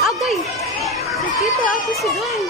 Agay! Nakita ako si Doy.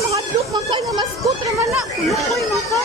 Mahadlok man ka na maskot naman na. Kulukoy man ka.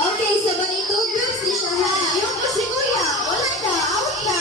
Okay, so bali two groups ni siya ha. Yung po si Kuya, wala na, out na.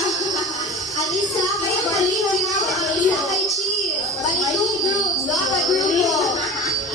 Ang isa kay Baliho, ang isa kay Cheese. Bali two groups, ka grupo.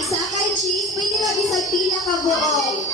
Isa kay Cheese, pwede lang isang pila ka buo.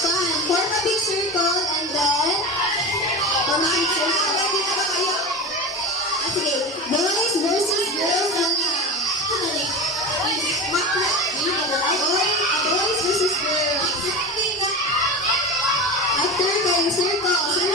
Saan? Form a big circle and then form a big circle. Ready na ba kayo? Ah, sige. Boys versus girls na nga. Boys versus girls. After kayong circle, big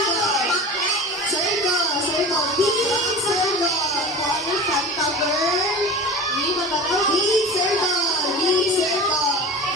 circle. Kaya Santa girl. Big circle.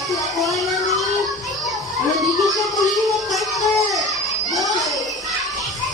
Nakuha na ni. Hindi ko siya kuliwang partner.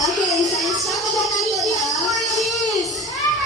Okay, science siya ka ba kayo na?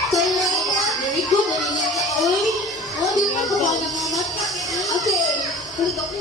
Tuloy na. Very good. Uy, di pa ko ba ng mga mata? Okay. Kulit ako.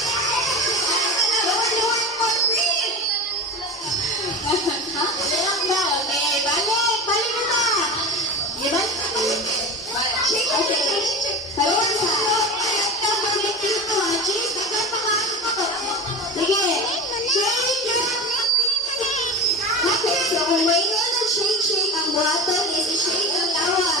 Button is i-shake ang lawas.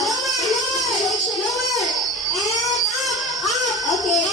Lower. And up. Okay.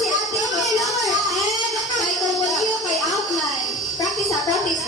Si ate mo. And kay tumulyo, kay outline. Practice.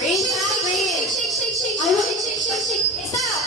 Shake. Stop.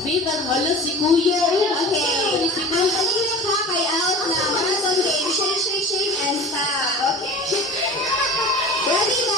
Biban, wala si Kuya. Okay. Ang halina ka kay outline. Marathon game. Shake, and stop. Okay. Ready na?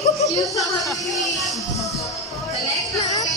You so happy. The next one.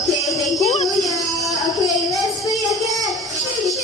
Okay, thank you, Kuya. Okay, let's play again. Shake.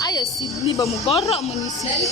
Ay, Sidney ba mo? Gara mo ni Sidney.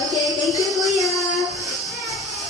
Okay, thank you, Kuya.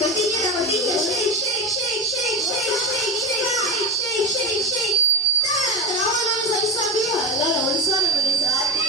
Continue na, continue. Shake. Tanawa naman sa isang biyo. Hala, naunsa naman sa ate.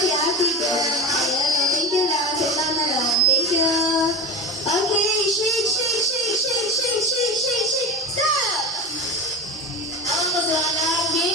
Si ate girl. Ayan, thank you lang. Sila na lang. Thank you. Okay, shake. Stop! Ako mo sa lagi.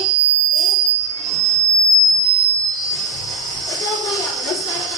Ito, Kuya. Basta na.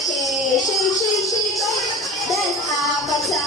Okay, shake. Then, apata.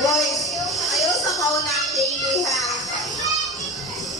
Boys, ayaw sa kaunang daily ha.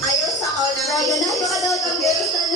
Ayaw sa kaunang daily. Ganun pa daw ang person.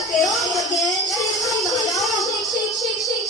Okay, again. Shake.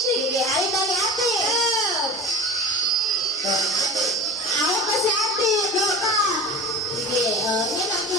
Sige, ay tali ate. Ako pa si ate. Loka. Sige, yan ako.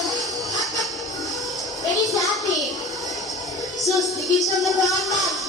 Ready si ate. Sus, digit siya magkaman.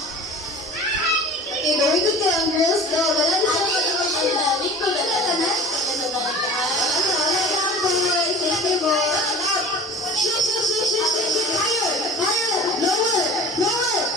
Okay, very good ka, girls. Go, wala na Ate, balik ko na lang. Thank you, boy.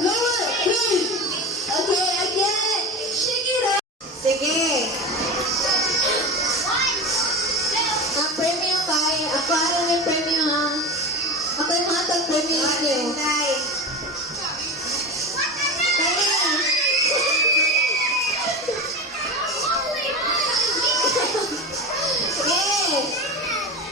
Lower, please. Okay, again. Shake it up. Sige. Ang premium kay, ako alam yung premium ha. Ako yung mga tag premium nyo. Tay.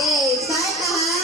Okay, start na ha.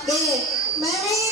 Okay, Merry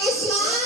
Christmas.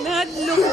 Nahadlok.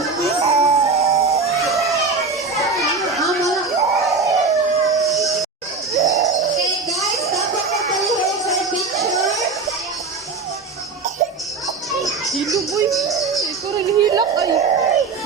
Okay, guys, dapat na tayo sa picture. Hilo boy. Ito rin hilak ay.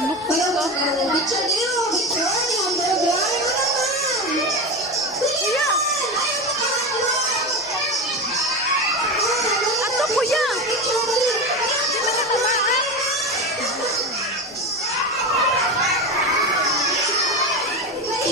Lukot ka. Picture niyo, picture niyo. Magagay mo naman. Kuya! Ato kuya! Picture mo rin. Di ba natamaan?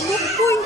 Lukoy.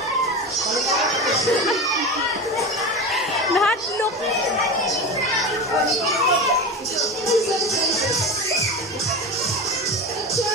Nahadlok. Picture.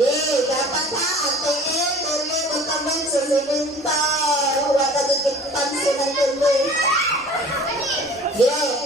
Yay, dapat ha, ate El, tuloy mo kami sa simento. Wala ka dito pansin ng tuloy. Yay.